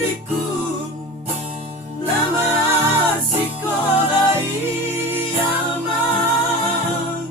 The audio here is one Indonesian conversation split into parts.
diku nama sekolah Yaman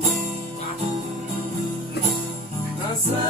masa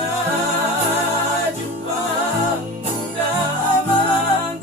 Jepang muda aman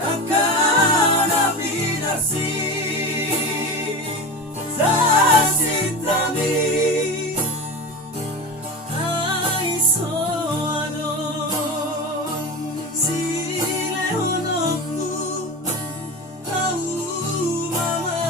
akan abinasi sasitami ai soano sile honoku au mama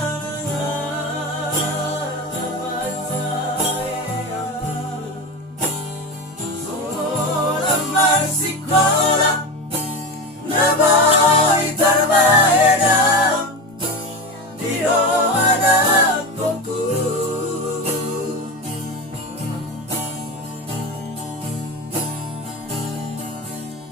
sekolah nabai terbaena di doa koku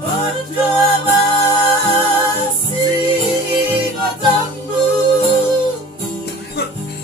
berdoa masih ngotambu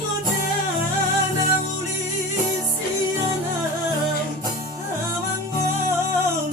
mudana ulisiana amangong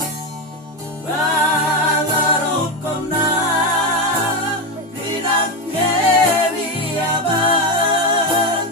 bangarokona binakebiaban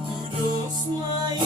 kudos mai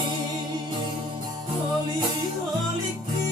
holi-holiki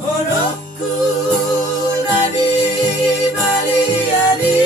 Orokku nadi baliani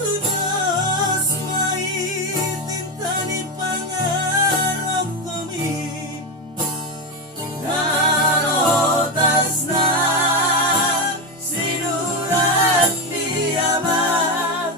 tudas mai tintani pangarokomi narotasna sinurat diaman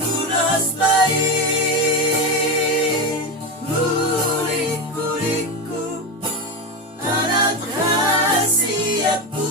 tudas mai kuliku anak khasiatku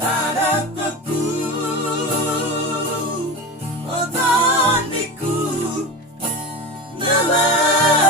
anakku otaniku nama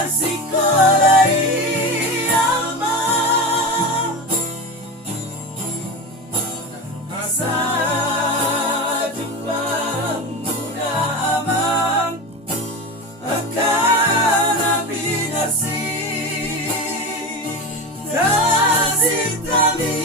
sekolah Yaman masa Jepang muda aman akan abinasi sasitami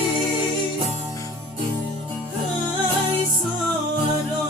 ai soano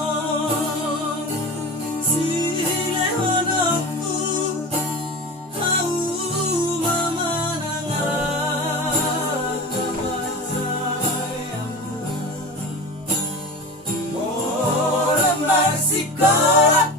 sile honoku au mamananga orang sekolah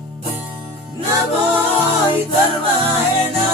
naboy terbaena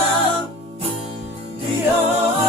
dia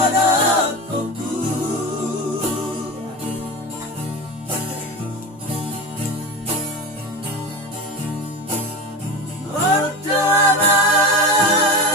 anakku berdoa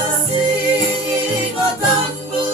masih ngotambu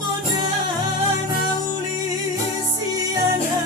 mudana ulisiana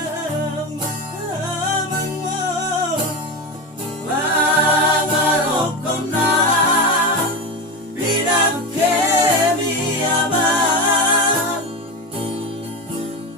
amangmo bangarokona binakebiaman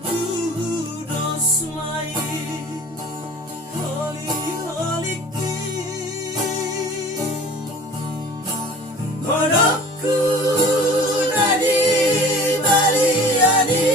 kudos mai holi-holiki Orokku nadi baliani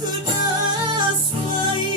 tudas mai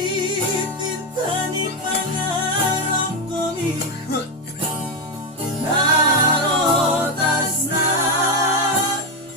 tintani pangarokomi narotasna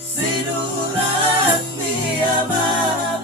sinurat diaman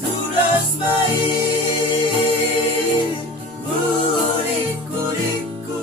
tudas mai kuliku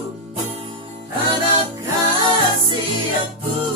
anak khasiatku